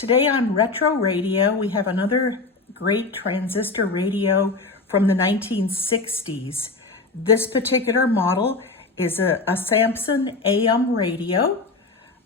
Today on Retro Radio, we have another great transistor radio from the 1960s. This particular model is a Sampson AM radio.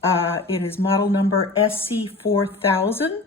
It is model number SC4000,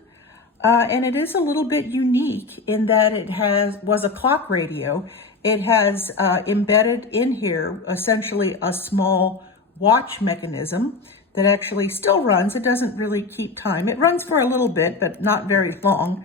and it is a little bit unique in that it was a clock radio. It has embedded in here essentially a small watch mechanism that actually still runs. It doesn't really keep time. It runs for a little bit, but not very long.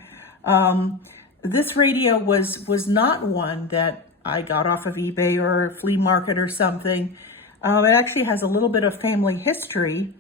This radio was not one that I got off of eBay or a flea market or something. It actually has a little bit of family history.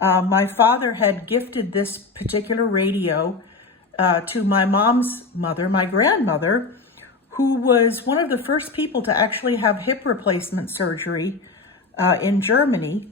My father had gifted this particular radio to my mom's mother, my grandmother, who was one of the first people to actually have hip replacement surgery in Germany.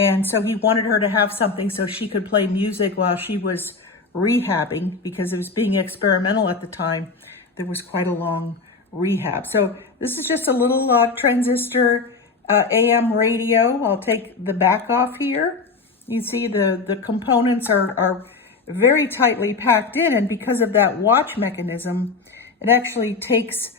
And so he wanted her to have something so she could play music while she was rehabbing, because it was being experimental at the time. There was quite a long rehab. So this is just a little transistor AM radio. I'll take the back off here. You see the components are very tightly packed in, and because of that watch mechanism, it actually takes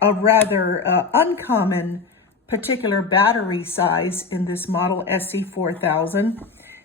a rather uncommon particular battery size in this model SC4000,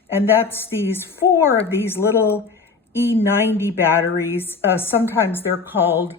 and that's these 4 of these little E90 batteries. Sometimes they're called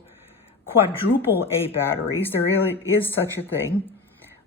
quadruple A batteries. There really is such a thing,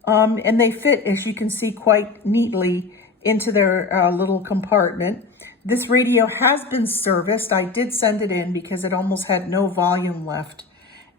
and they fit, as you can see, quite neatly into their little compartment. This radio has been serviced. I did send it in because it almost had no volume left,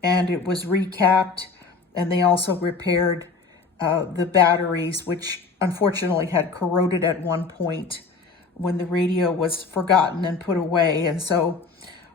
and it was recapped, and they also repaired the batteries, which unfortunately had corroded at one point when the radio was forgotten and put away. And so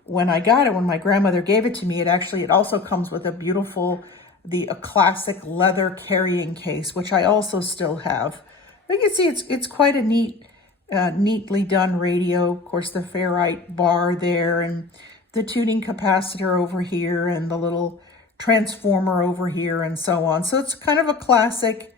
when I got it, when my grandmother gave it to me, it also comes with a beautiful, a classic leather carrying case, which I also still have. You can see it's quite a neatly done radio. Of course, the ferrite bar there, and the tuning capacitor over here, and the little transformer over here, and so on. So it's kind of a classic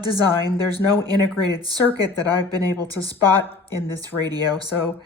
design. There's no integrated circuit that I've been able to spot in this radio. So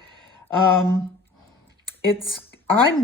I'm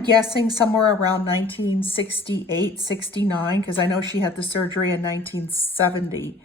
guessing somewhere around 1968, 69, because I know she had the surgery in 1970.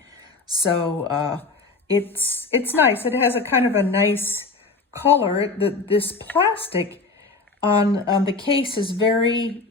So it's nice. It has a kind of a nice color. This plastic on the case is very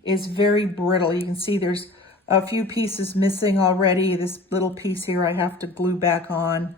brittle. You can see there's a few pieces missing already. This little piece here I have to glue back on.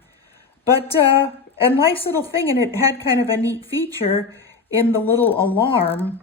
But a nice little thing, and it had kind of a neat feature in the little alarm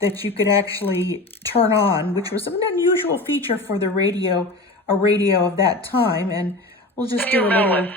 that you could actually turn on, which was an unusual feature for a radio of that time. And we'll just do a little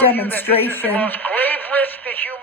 demonstration.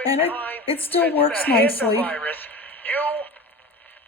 And it still works nicely.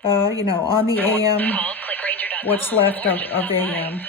On the AM, what's left of AM.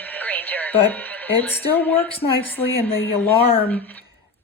But it still works nicely, and the alarm,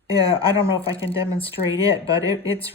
I don't know if I can demonstrate it, but it's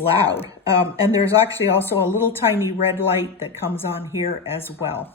loud. And there's actually also a little tiny red light that comes on here as well.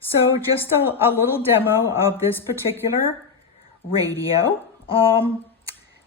So just a little demo of this particular radio, and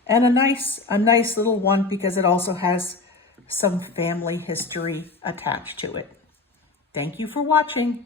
a nice little one, because it also has some family history attached to it. Thank you for watching.